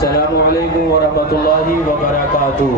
السلام علیکم ورحمۃ اللہ وبرکاتہ۔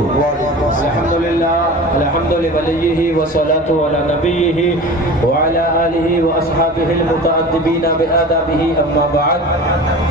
الحمد لوليه والصلاة على نبيه وعلى آله وأصحابه المتأدبين بآدابه أما بعد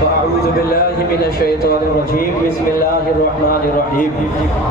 فأعوذ بالله من الشيطان الرجيم بسم الله الرحمن الرحيم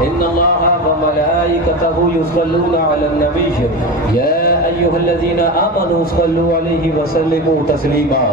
إن الله وملائكته يصلون على النبي يا أيها الذين آمنوا صلوا عليه وسلموا تسليما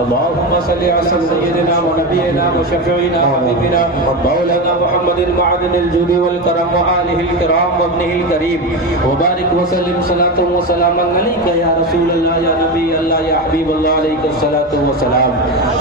اللهم صل على سيدنا ونبينا وشفيعنا وحبيبنا مولانا محمد معدن الجود والكرم وآله الكرام وابنه الكريم وبارك وسلم صلاة وسلاما عليك يا رسول الله يا نبي الله يا حبيب الله عليك الصلاة والسلام۔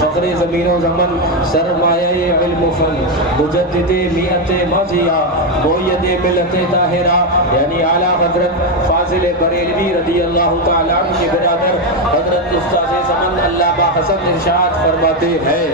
فخر زمین و زمن سرمایہ علم و فن مجدد میت ماضیہ معید ملت طاہرہ یعنی اعلیٰ حضرت فاضل بریلوی رضی اللہ تعالیٰ عنہ کے برادر حضرت استاد زمن علامہ حسن ارشاد فرماتے ہیں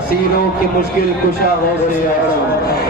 اسیروں کی مشکل کشا ہو سے اعظم،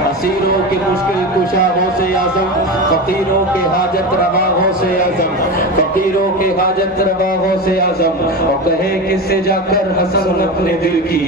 اسیروں کی مشکل کشا ہو سے اعظم، فقیروں کے حاجت روا ہو سے اعظم، فقیروں کے حاجت روا ہو سے اعظم۔ اور کہے کس سے جا کر حسن اپنے دل کی،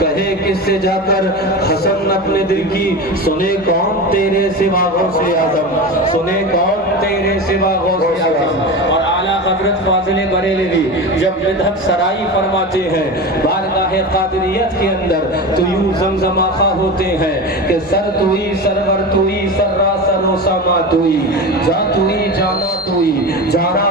کہے کس سے جا کر حسن اپنے دل کی، سنے کون تیرے سوا ہو سے اعظم، سنے کون تیرے سوا ہو سے اعظم۔ اور اعلیٰ حضرت فاضل بریلوی جب مدحت سرائی فرماتے ہیں بارگاہ قادریت کے اندر تو یوں زمزمہ خواہ ہوتے ہیں کہ سر توئی سرور توئی سرا سر و ساما توئی جا توئی جانا توئی جارا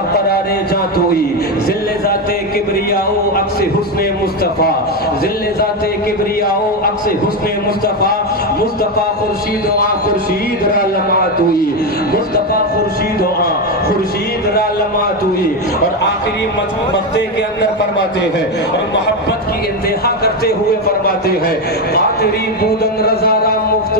قرار جا توئی ذل ذات کبریاؤ عکس حسن مصطفیٰ، ذل ذات کبریاؤ عکس حسن مصطفیٰ، مصطفیٰ خورشید و آن خورشید را لمعت ہوئی، مصطفیٰ خورشید و آن خورشید را لمعت ہوئی۔ اور آخری مقطع کے اندر فرماتے ہیں اور محبت کی انتہا کرتے ہوئے فرماتے ہیں قادری بودن رضا را مفت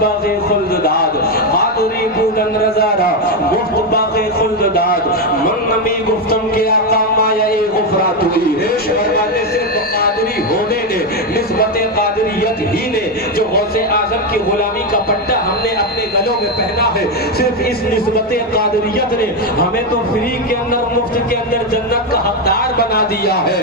باغ خلد داد، قادری بودن رضا را مفت باغ خلد داد، من نمی گفتم کہ آقا مایہ غفرات ہوئی۔ فرماتے صرف قادری ہونے نے، نسبت قادریت ہی نے جو غوث اعظم کی غلامی کا پٹا ہم نے اپنے گلوں میں پہنا ہے، صرف اس نسبت قادریت نے ہمیں تو فری کے اندر مفت کے اندر جنت کا حقدار بنا دیا ہے۔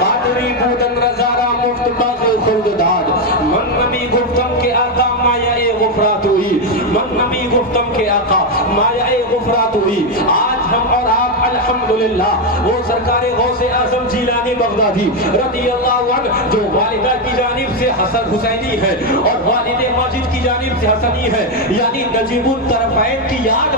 قادری بودن رضا را مفت باغ خلد داد، من نمی گفتم کہ آقا مایہ غفرات ہوئی، من نمی گفتم کہ آقا مایہ غفرات ہوئی۔ آج ہم اور آپ الحمدللہ وہ سرکار غوث اعظم جیلانی بغدادی رضی اللہ عنہ جو والدہ کی جانب سے حسن حسینی ہے اور والد ماجد کی جانب سے حسنی ہے یعنی نجیب الطرفین کی یاد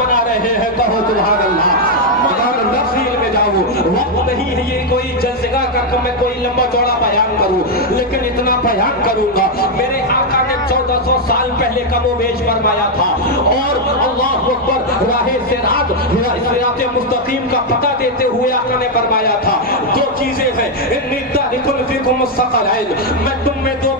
منا رہے ہیں، کہو سبحان اللہ۔ مدار نفسیل میں جاؤ، وقت نہیں ہے یہ کوئی جلسگاہ کا کہ میں کوئی لمبا چوڑا بیان کروں، لیکن اتنا بیان کروں گا میرے آقا نے 1400 سال پہلے کم و بیش فرمایا تھا اور اللہ اکبر راہ صراط مستقیم کا پتہ دیتے ہوئے آقا نے فرمایا تھا دو چیزیں ہیں انی تارک فیکم الثقلین، میں تم میں دو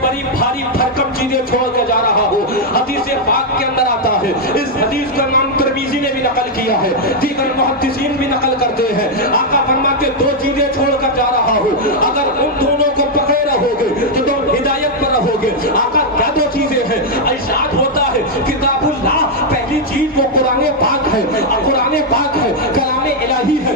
بڑی بھاری بھرکم چیزیں چھوڑ کے جا رہا ہوں۔ حدیث پاک کے اندر آتا ہے، اس حدیث کا نام ترمذی نے بھی نقل کیا ہے، دیگر محدثین بھی نقل کرتے ہیں۔ آقا فرماتے دو چیزیں چھوڑ کر جا رہا ہوں، اگر ان دونوں کو پکڑے رہو گے تو تم ہدایت پر رہو گے۔ آقا کیا دو چیزیں ہیں؟ ارشاد ہوتا ہے کتاب اللہ، پہلی چیز وہ قرآن پاک ہے، قرآن پاک ہے، کلام الہی ہے،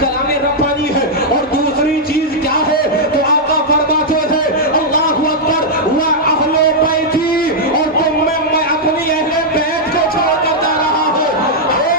کلام ربانی ہے، اور دوسری چیز کیا ہے تو آقا فرماتے ہیں اللہ اکبر واہل بیتی، اور تم میں اپنی اہل بیت کو چھوڑ کر جا رہا ہوں۔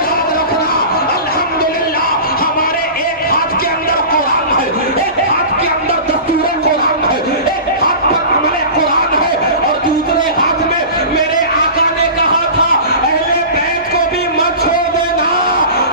یاد رکھنا الحمدللہ ہمارے ایک ہاتھ کے اندر قرآن ہے، ایک ہاتھ کے اندر دستور قرآن ہے، ایک ہاتھ پر عمل قرآن ہے، اور دوسرے ہاتھ میں میرے آقا نے کہا تھا اہل بیت کو بھی مت چھوڑ دینا،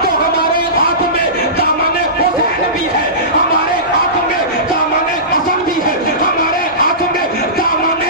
تو ہمارے ہاتھ میں دامن حسین بھی ہے، ہمارے ہاتھ میں دامن حسن بھی ہے، ہمارے ہاتھ میں دامن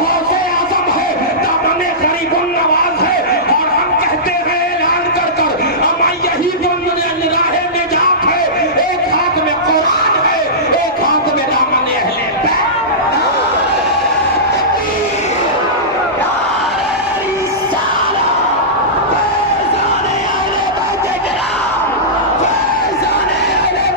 غوث اعظم ہے، دامن غریب النواز ہے، اور ہم کہتے ہیں اعلان کر کر ہمیں یہی راہ نجات ہے، ایک ہاتھ میں قرآن ہے، ایک ہاتھ میں دامن اہل بیت۔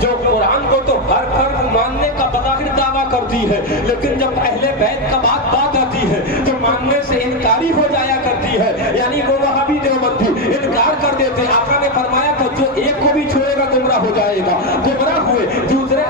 جو قرآن کو تو ہر فرد ماننے کا بظاہر دعویٰ کرتی ہے، لیکن جب اہل بیت کا بات آتی ہے تو ماننے سے انکاری ہو جایا کرتی ہے، یعنی وہ وہابی دیوبندی انکار کر دیتے۔ آقا نے فرمایا کہ جو ایک کو بھی چھوڑے گا گمراہ ہو جائے گا، گمراہ ہوئے۔ دوسرے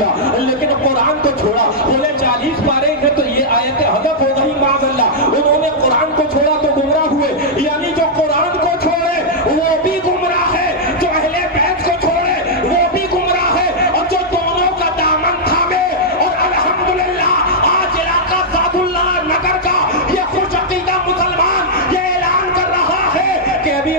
किया, लेकिन कुरान को छोड़ा। बोले 40 पारे हैं तो ये आयत हदफ हो गई माज़अल्लाह। उन्होंने कुरान को छोड़ा तो गुमराह हुए, यानी जो कुरान को छोड़े वो भी गुमराह है, जो अहले बैत को छोड़े वो भी गुमराह है, और जो दोनों का दामन थामे। और अल्हम्दुलिल्लाह आज इलाका सादुल्लाह नगर का ये खुश अकीदा मुसलमान ये ऐलान कर रहा है कि अभी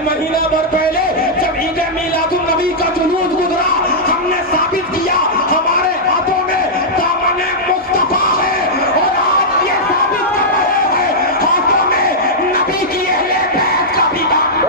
महीना भर पहले जब ईद मिलादुन नबी का जुलूस गुजरा, हमने साबित किया हमारे हाथों में दामन मुस्तफा है, और आज ये साबित कर रहे हैं हाथों में नबी की अहले बैत का भी दामन।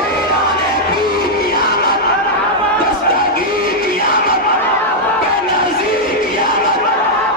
ईराने की क़यामत, दस्तगीर क़यामत, बेनज़ीर क़यामत,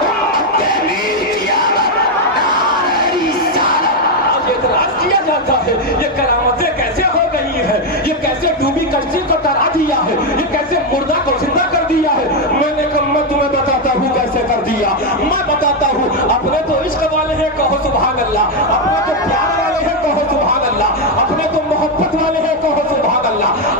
उम्मत मीर क़यामत, नारे रिसालत। आज एतराज़ किया जाता है ये करामतें कैसे हो गई है, ये कैसे डूबी कश्ती को तरा दिया है, ये कैसे मुर्दा को जिंदा कर दिया है। मैंने कहा मैं तुम्हें बताता हूँ कैसे कर दिया, मैं बताता हूँ। अपने तो इश्क वाले हैं कहो सुभान अल्लाह, अपने तो प्यार वाले हैं कहो सुभान अल्लाह, अपने तो मोहब्बत वाले हैं कहो सुभान अल्लाह,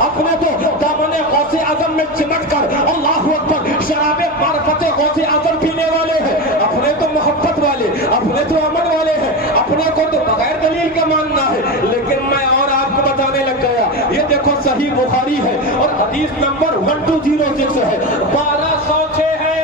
अपने तो दामने गौसे आजम में चिमट कर अल्लाहु अकबर शराबे मार्फते गौसे आजम पीने वाले हैं, अपने तो मोहब्बत वाले, अपने तो अमन वाले हैं, अपने को तो बगैर दलील का मानना है। लेकिन मैं और आपको बताने लग गया, ये देखो सही बुखारी है और हदीस नंबर 1206 है, 1206 है,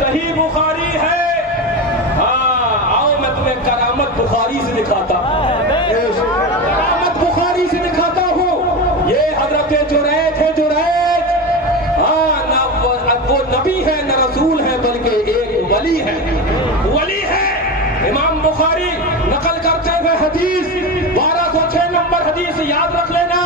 सही बुखारी है। हाँ आओ मैं तुम्हें करामत बुखारी से दिखाता हूँ, करामत बुखारी से दिखाता हूँ। ये हजरत जुरैज है, जुरैज हाँ ना वो नबी है न रसूल है, बल्कि एक वली है, वली है। इमाम बुखारी नकल करते हुए हदीस 1206 नंबर हदीस याद रख लेना।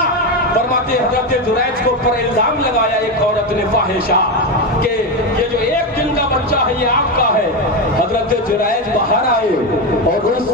फरमाते हजरत जुरैज को ऊपर इल्जाम लगाया एक औरत ने फाहिशा कि ये जो एक दिन का बच्चा है ये आपका है। हजरत जुरैज बाहर आए और उस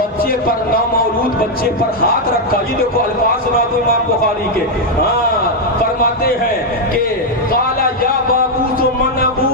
बच्चे पर, नौमौलूद बच्चे पर हाथ रखा। ये देखो अल्फाज सुना दो इमाम बुखारी के। हाँ फरमाते हैं कि काला या बाबू तो मन अबू।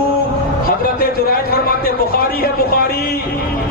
हजरत जुरैज फरमाते बुखारी है बुखारी।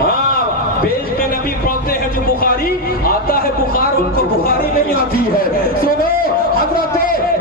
हाँ पेज पे नबी पढ़ते हैं जो बुखारी आता है बुखार, उनको बुखारी नहीं आती है। सुनो हजरत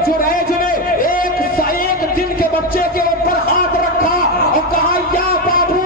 जुरैज ने एक दिन के बच्चे के ऊपर हाथ रखा और कहा या बाबू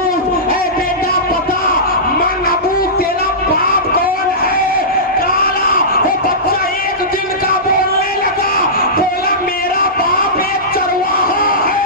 ऐ बेटा बता मन अबू तेरा बाप कौन है। काला वो बच्चा एक दिन का बोलने लगा, बोला मेरा बाप एक चरवाहा है।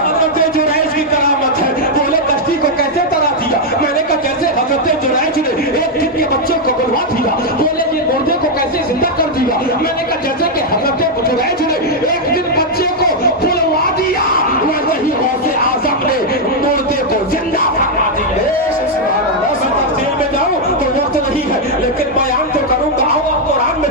हजरत जुरैज की करामत है। बोले कश्ती को कैसे तरा दिया? मैंने कहा जैसे हजरत जुरैज ने एक दिन के बच्चे को बुलवा दिया। बोले ये मुर्दे को कैसे जिंदा कर दिया? मैंने कहा जैसे कि हजरत जुरैज ने एक दिन बच्चे को बुलवा दिया, वही गौसे आजम ने मुर्दे को जिंदा करवा दिया। मैं तफसील में जाऊं तो वक्त नहीं है, लेकिन बयान तो करूंगा। आओ आप कुरान में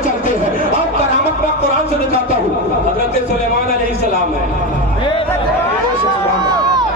चलते हैं, अब करामत मैं कुरान से दिखाता हूँ। हजरत सुलेमान अलैहिस्सलाम है,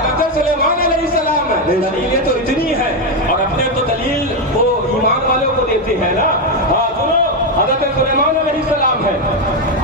हजरत सुलेमान अलैहिस्सलाम है। दलीलें तो इतनी है और अपने तो दलील वो ईमान वालों को देते हैं ना। हाँ सुनो हजरत सुलेमान अलैहिस्सलाम है।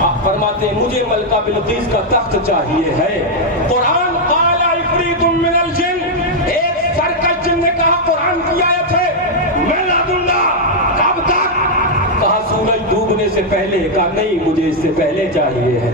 आप फरमाते मुझे मलका बिल्कीस का तख्त चाहिए है। कुरान काला इफ्रीतुम मिनल जिन, एक सरकश जिन ने कहा कुरान की आयत है मैं ला दूंगा। कब तक? कहा सूरज डूबने से पहले। कहा नहीं मुझे इससे पहले चाहिए है।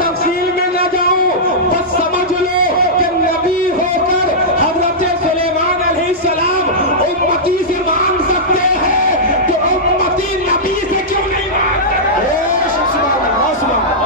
तफसील में ना जाऊं, बस समझ लो कि नबी होकर हजरत सुलेमान अलैहिस्सलाम उम्मती से मांग सकते हैं तो उम्मती नबी से क्यों नहीं मांग सकते?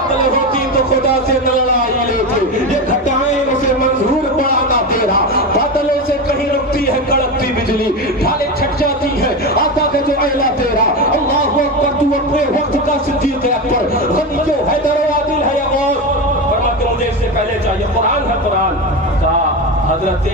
अकल होती तो खुदा से न लड़ाई लेते। ये घटाएं उसे मंजूर पड़ा ना तेरा। बादलों से कहीं रुकती है कड़कती बिजली, ढाले छट जाती है आता है जो अहला तेरा। अल्लाहु अकबर तू अपने वक्त का सिद्दीक़ अकबर, गनी जो हैदर आदिल है गौस। फरमाते मुझे इससे पहले चाहिए। कुरान है कुरान का। हजरत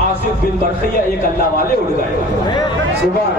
आसिफ बिन बरखिया एक अल्लाह वाले उड़ गए। सुभान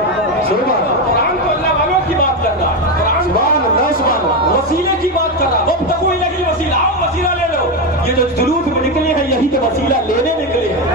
सुभान। कुरान तो अल्लाह वालों की बात कर रहा है। कुरान सुभान अल्लाह सुभान अल्लाह वसीले की बात कर रहा है। अब तक कोई लगी वसीला, आओ वसीला ले लो। ये जो जुलूस में निकले हैं यही तो वसीला लेने निकले हैं।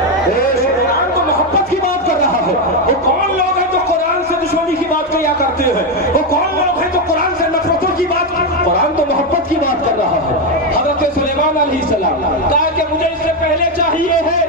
कुरान तो मोहब्बत की बात कर रहा है। वो कौन लोग हैं जो कुरान से दुश्मनी की बात किया करते हैं? वो कौन लोग हैं जो कुरान से नफरतों की बात? कुरान तो मोहब्बत की बात कर रहा है। हजरत सुलेमान अलैहिस्सलाम कहा कि मुझे इससे पहले चाहिए है।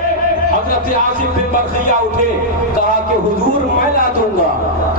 हजरत आसिफ बिन बरखिया उठे, कहा कि हुजूर मैं ला दूंगा।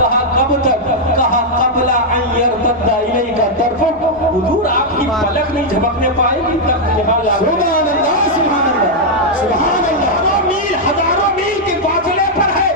कहा कब तक? कहा कबला अन यरतद्दा इलैका तरफुक। हुजूर आपकी पलक नहीं झपकने पाएगी तक यहाँ सुभान अल्लाह, सुभान अल्लाह, सुभान अल्लाह। हजारों मील के फासले पर है,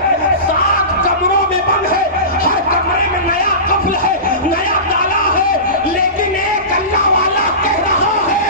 7 कमरों में बंद है, हर कमरे में नया कफल है, नया ताला है, लेकिन एक अल्लाह वाला कह रहा है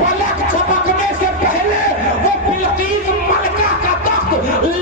पलक झपकने से पहले वो बिल्कीस मलका का तख्त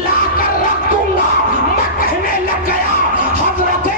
ला कर रख दूंगा। मैं कहने लग गया हजरत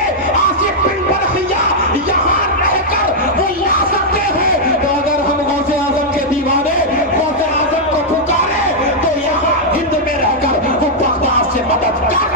आसिफ बिन बरखिया यहाँ रहकर वो ला सकते हैं, तो अगर हम गौसे आजम के दीवाने गौसे आजम को पुकारे तो यहाँ हिंद में रहकर वो बगदाद से मदद कर।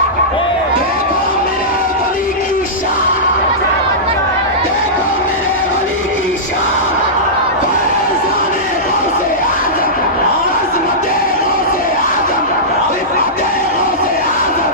देखो मेरे वली की शान, देखो मेरे वली की शान, फैज़ाने गौसे आजम, अज़मते गौसे आजम, रिफ़अते गौसे आजम।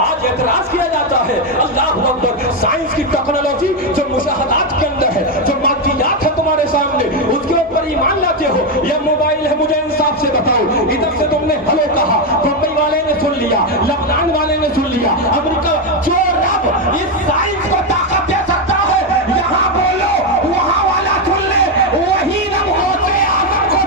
आज एतराज किया जाता है, अल्लाहु अकबर, साइंस की टेक्नोलॉजी जो मुशाहदात के अंदर है, जो माकियात है तुम्हारे सामने, उसके ऊपर ईमान लाते हो। यह मोबाइल है, मुझे इंसाफ से बताओ, इधर से तुमने हेलो कहा, बम्बई वाले ने सुन लिया, लबनान वाले ने सुन लिया, अमेरिका, जो रब इस साइंस को ताकत दे सकता है यहाँ बोलो, वहाँ वाला सुन ले, वही रब गौसे आजम को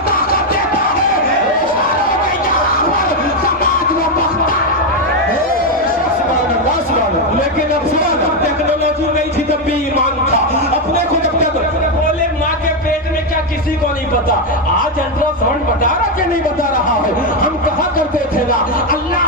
ताकत देता है। इशारों में यहाँ पर समाज व बख्ता। सुभान अल्लाह, सुभान अल्लाह। लेकिन अब सुना, टेक्नोलॉजी नहीं थी तब भी ईमान था। अपने को जब तक बोले माँ के पेट में क्या किसी को नहीं पता, आज अल्ट्रासाउंड बता रहा कि नहीं बता रहा है। हम कहा करते थे ना अल्लाह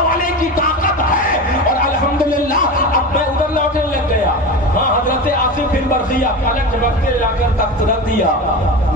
वाले की ताकत है, और अल्हम्दुलिल्लाह अब मैं उधर लौटने लग गया। हाँ, हजरत आसिफ बिन बरखिया पलक झपकते लाकर तख्त रख दिया।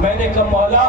मैंने कहा मौला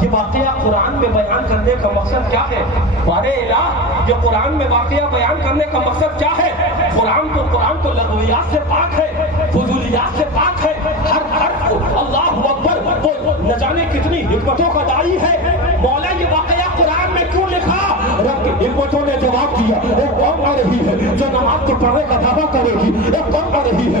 ये वाकया कुरान में बयान करने का मकसद क्या है? मारे इलाह, ये कुरान में वाकया बयान करने का मकसद क्या है? कुरान तो लगवियात से पाक है, फुजूलियात से पाक है, हर हर्फ अल्लाहु अकबर वो न जाने कितनी हिकमतों का दाई है। मौला ये वाकया कुरान में क्यों लिखा? रब की हिकमतों ने जवाब दिया, एक कौम आ रही है जो नमाज के पढ़ने का दावा करेगी, एक कौम आ रही है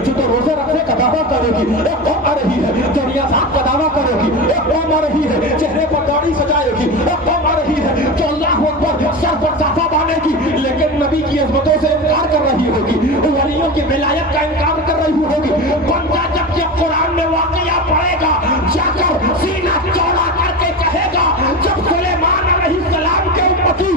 जो तो रोजे रखने का दावा करेगी, एक कौम आ रही है जो रियासत का दावा करेगी, एक कौम आ रही है चेहरे पर दाढ़ी सजाएगी, एक कौम आ रही है जो अल्लाहु अकबर सर पर साफा बांधेगी, लेकिन नबी की अज़मतों से इनकार कर रही होगी, वलियों की विलायत का इनकार कर रही होगी। बंदा जब कुरान में वाकया पढ़ेगा जाकर सीना चौड़ा करके कहेगा जब सुलेमान अलैहिस्सलाम के उम्मती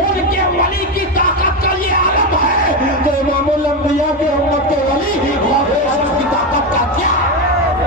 उनके वली की ताकत का ये आलम है, तो इमामुल अंबिया के उम्मत के वली गौसे आज़म की ताकत का क्या?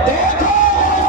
देखो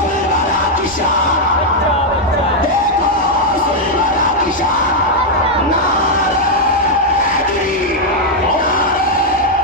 सुलेमान की शान, देखो सुलेमान की शान, नारे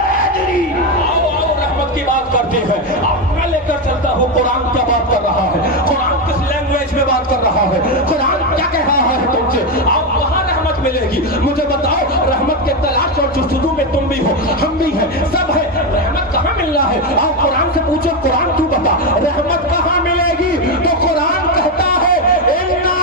हैदरी, आओ रहमत की बात करते हैं। अब मैं लेकर चलता हूँ कुरान क्या बात कर रहा है, कुरान किस लैंग्वेज में बात कर रहा है, कुरान क्या कह रहा है तुमसे। अब वहाँ रहमत मिलेगी। मुझे बताओ, रहमत के तलाश और जुस्तजू में तुम भी हो, हम भी हैं, सब है। रहमत कहाँ मिलना है? आओ कुरान से पूछो, कुरान तू बता रहमत कहाँ मिलेगी? तो कुरान कहता है इन्ना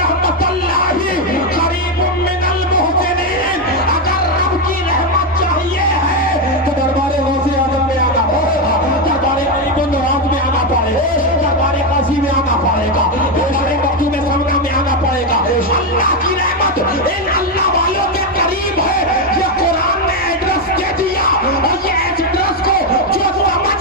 रहमतल्लाहि करीबुम मिनल मुहसिनीन। अगर रब की रहमत चाहिए है तो दरबारे गौसे आजम में आना पड़ेगा, दरबारे अली को नवाज में आना पड़ेगा, दरबारे काजी में आना पड़ेगा, दरबारे मखदूम सामना में आना पड़ेगा। अल्लाह की रहमत इन अल्लाह वालों के करीब है। ये कुरान ने एड्रेस दे दिया, और ये एड्रेस को जो समझ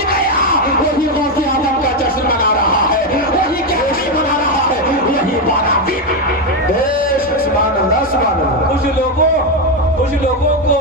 गया वही गौसे आजम का जश्न मना रहा है, वही कहनी मना रहा है, वही बाराती। सुभान अल्लाह, सुभान अल्लाह। कुछ लोगों को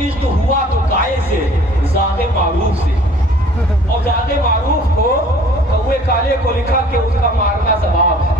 इश्क हुआ तो काय से, ज़ाते मारूफ से, और ज़ाते मारूफ को कौवे काले को लिखा कि उसका मारना सवाब है।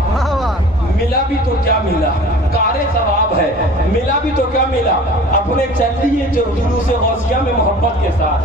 मिला भी तो क्या मिला, कारे सवाब है, मिला भी तो क्या मिला, अपने चल दिए जो जुलूस गौसिया में मोहब्बत के साथ।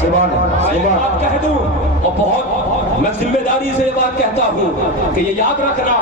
सुभान मैं ये अल्लाह, बात कह दूं, और बहुत मैं जिम्मेदारी से ये बात कहता हूँ कि ये याद रखना,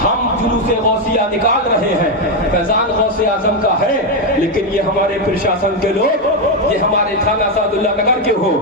हम जुलूस गौसिया निकाल रहे हैं, फैजान गौसे आजम का है, लेकिन ये हमारे प्रशासन के लोग, ये हमारे थाना सादुल्ला नगर के हो,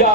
या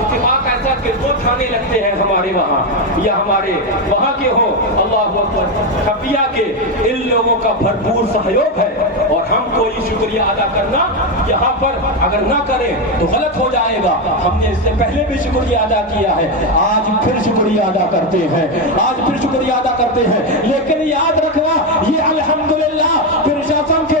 इत्तेफाक ऐसा कि दो थाने लगते हैं हमारे वहाँ, या हमारे वहाँ के हो, अल्लाह अकबर, खफिया के, इन लोगों का भरपूर सहयोग है। और हम कोई शुक्रिया अदा करना यहाँ पर अगर ना करें तो गलत हो जाएगा। हमने इससे पहले भी शुक्रिया अदा किया है, आज फिर शुक्रिया अदा करते हैं, आज फिर शुक्रिया अदा करते हैं। लेकिन याद रखना, ये अल्हम्दुलिल्लाह प्रशासन के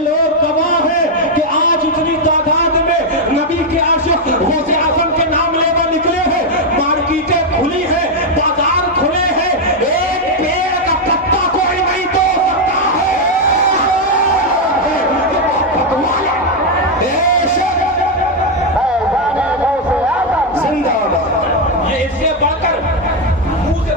लोग गवाह हैं कि आज इतनी तादाद में नबी के आशिक गौसे आजम के नाम लेवा निकले हैं, मार्केटें खुली हैं, बाजार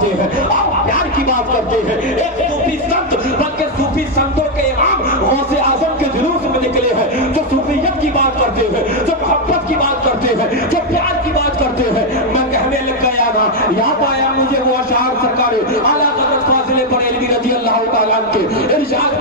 کرتے ہیں اور پیار کی بات کرتے ہیں. ایک صوفی سنت بلکہ صوفی سنتوں کے امام غوث اعظم کے جلوس میں نکلے ہیں جو صوفیت کی بات کرتے ہیں, جو محبت کی بات کرتے ہیں, جو پیار کی بات کرتے ہیں. میں کہنے لگ گیا نا, یاد آیا مجھے وہ اشعار سرکار اعلیٰ حضرت فاضل بریلوی رضی اللہ تعالیٰ عنہ کے ارشاد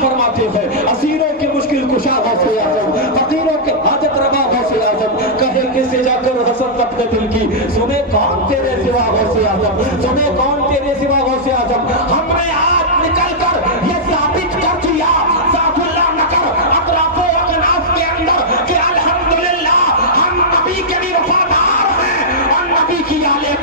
فرماتے ہیں اسیروں کی مشکل کشا غوث اعظم, فقیروں کے حاجت روا غوث اعظم, کہے کسے جا کر حسن اپنے دل کی, سنے کون تیرے سوا غوث اعظم, سنے کون تیرے سوا غوث اعظم. ہم نے آج نکل کر یہ ثابت کر دیا ذات اللہ نکر اطراف و اکناف کے اندر کہ الحمدللہ ہم نبی کے بھی وفادار ہیں اور نبی کی آل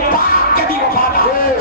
پاک کے بھی وفادار ہیں.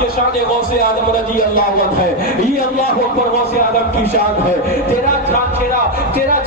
یہ شان غوث اعظم رضی اللہ عنہ ہے, یہ اللہ اکبر غوث اعظم کی شان ہے. تیرا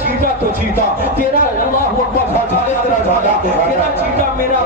چیٹا تو چیٹا, تیرا اللہ اکبر تیرا جھالا, تیرا چیٹا میرا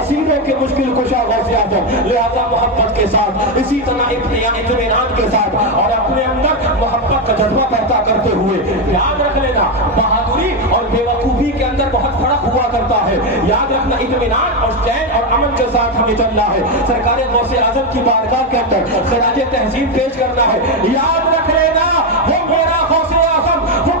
اسیروں کے مشکل کشا غوث اعظم. لہذا محبت کے ساتھ, اسی طرح اطمینان کے ساتھ اور اپنے اندر محبت کا جذبہ پیدا کرتے ہوئے یاد رکھ لینا بہادری اور بیوقوفی کے اندر بہت فرق ہوا کرتا ہے. یاد رکھنا اطمینان اور چین اور امن کے ساتھ ہمیں چلنا ہے. سرکار غوث اعظم کی بارگاہ کے اندر خراج تہذیب پیش کرنا ہے. یاد رکھ لینا وہ میرا غوث اعظم, وہ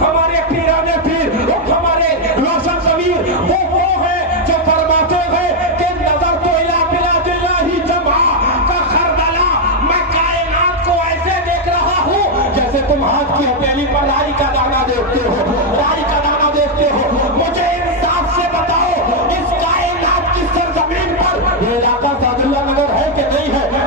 ہمارے پیرانے پیر, وہ ہمارے روشن ضمیر, وہ ہے جو فرماتے ہیں کہ نظر تو الی بلاد اللہ جمع کا خردلہ, میں کائنات کو ایسے دیکھ رہا ہوں جیسے تم ہاتھ کی ہتھیلی پر رائی کا دانہ دیکھتے ہو, رائی کا دانہ دیکھتے ہو. مجھے انصاف سے بتاؤ اس کائنات کی سرزمین پر یہ علاقہ سعد اللہ نگر ہے کہ نہیں ہے,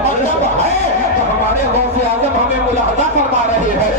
اور جب ہے تو ہمارے غوث اعظم ہمیں ملاحظہ فرما رہے ہیں.